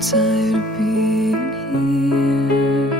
tired of being here,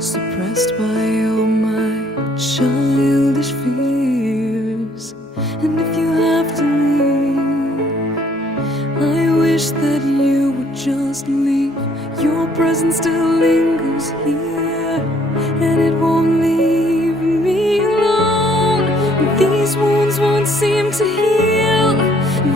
suppressed by all my childish fears. And if you have to leave, I wish that you would just leave. Your presence still lingers here, and it won't leave me alone. These wounds won't seem to heal.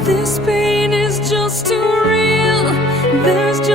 This pain is just too real. There's just